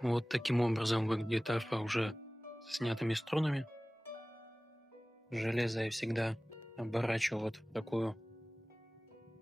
Вот таким образом выглядит арфа уже с снятыми струнами. Железо я всегда оборачиваю вот в такую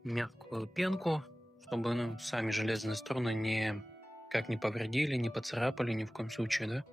мягкую пенку, чтобы сами железные струны как не повредили, не поцарапали ни в коем случае, да?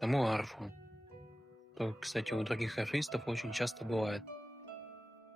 Саму арфу. То, кстати, у других арфистов очень часто бывает.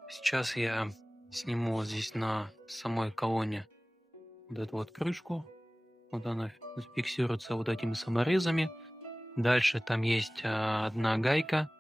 Сейчас я сниму вот здесь на самой колонне вот эту вот крышку. Вот она фиксируется вот этими саморезами. Дальше там есть одна гайка,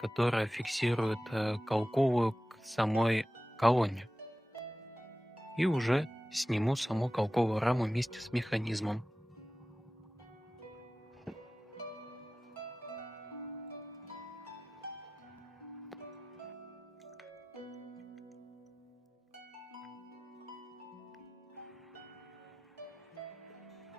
которая фиксирует колковую к самой колонне. И уже сниму саму колковую раму вместе с механизмом.